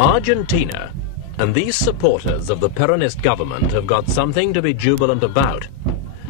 Argentina, and these supporters of the Peronist government have got something to be jubilant about.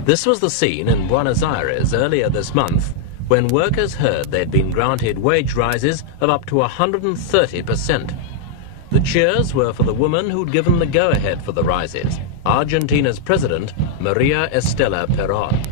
This was the scene in Buenos Aires earlier this month, when workers heard they'd been granted wage rises of up to 130%. The cheers were for the woman who'd given the go-ahead for the rises, Argentina's president, Maria Estela Perón.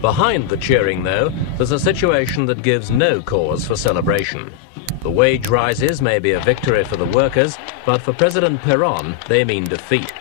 Behind the cheering, though, there's a situation that gives no cause for celebration. The wage rises may be a victory for the workers, but for President Perón, they mean defeat.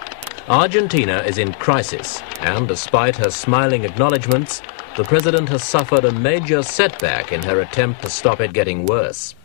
Argentina is in crisis, and despite her smiling acknowledgements, the president has suffered a major setback in her attempt to stop it getting worse.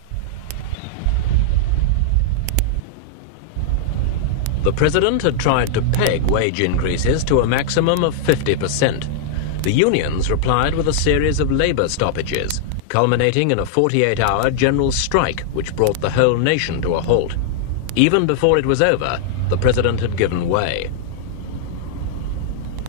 The president had tried to peg wage increases to a maximum of 50%. The unions replied with a series of labour stoppages, culminating in a 48-hour general strike which brought the whole nation to a halt. Even before it was over, the president had given way.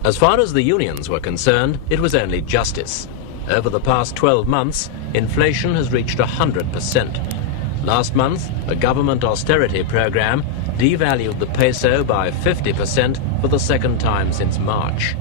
As far as the unions were concerned, it was only justice. Over the past 12 months, inflation has reached 100%. Last month, a government austerity program devalued the peso by 50% for the second time since March.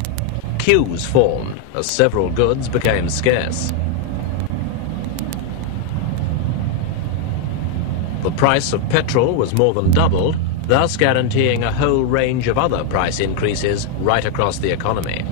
Queues formed as several goods became scarce. The price of petrol was more than doubled, thus guaranteeing a whole range of other price increases right across the economy.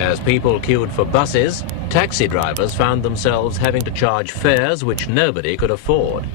As people queued for buses, taxi drivers found themselves having to charge fares which nobody could afford.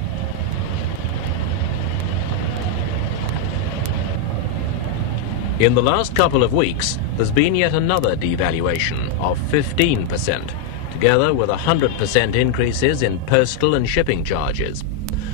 In the last couple of weeks, there's been yet another devaluation of 15%, together with 100% increases in postal and shipping charges.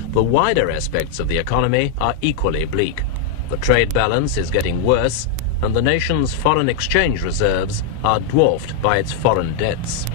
The wider aspects of the economy are equally bleak. The trade balance is getting worse, and the nation's foreign exchange reserves are dwarfed by its foreign debts.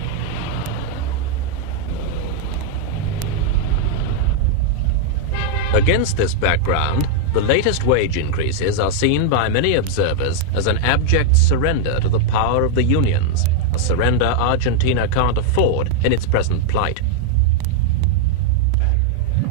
Against this background, the latest wage increases are seen by many observers as an abject surrender to the power of the unions, a surrender Argentina can't afford in its present plight.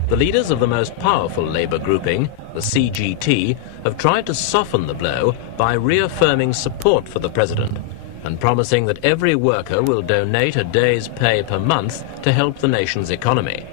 The leaders of the most powerful labour grouping, the CGT, have tried to soften the blow by reaffirming support for the president and promising that every worker will donate a day's pay per month to help the nation's economy.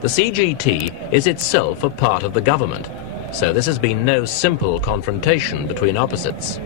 The CGT is itself a part of the government, so this has been no simple confrontation between opposites.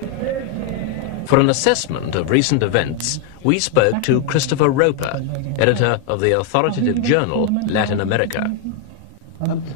For an assessment of recent events, we spoke to Christopher Roper, editor of the authoritative journal Latin America.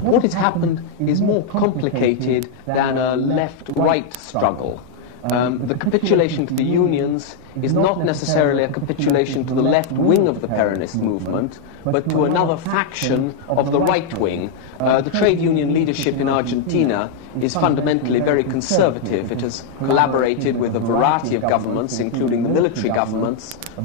What has happened is more complicated than a left-right struggle. The capitulation to the unions is not necessarily a capitulation to the left wing of the Peronist movement, but to another faction of the right wing. The trade union leadership in Argentina is fundamentally very conservative. It has collaborated with a variety of governments, including the military governments of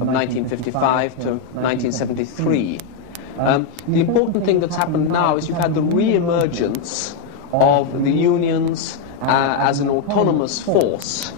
1955 to 1973. The important thing that's happened now is you've had the re-emergence of the unions as an autonomous force.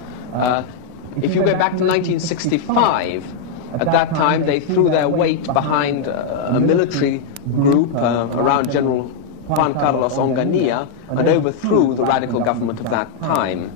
If you go back to 1965, at that time they threw their weight behind a military group around General Juan Carlos Onganía and overthrew the radical government of that time.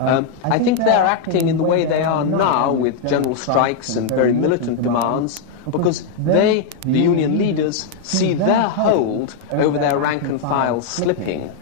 I think they're acting in the way they are now, with general strikes and very militant demands, because they, the union leaders, see their hold over their rank and file slipping.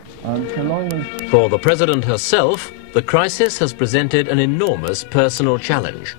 For the president herself, the crisis has presented an enormous personal challenge.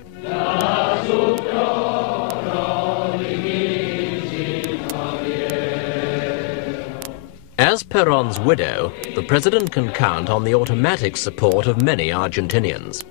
As Perón's widow, the president can count on the automatic support of many Argentinians.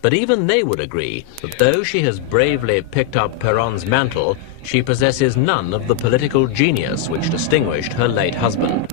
But even they would agree that though she has bravely picked up Perón's mantle, she possesses none of the political genius which distinguished her late husband.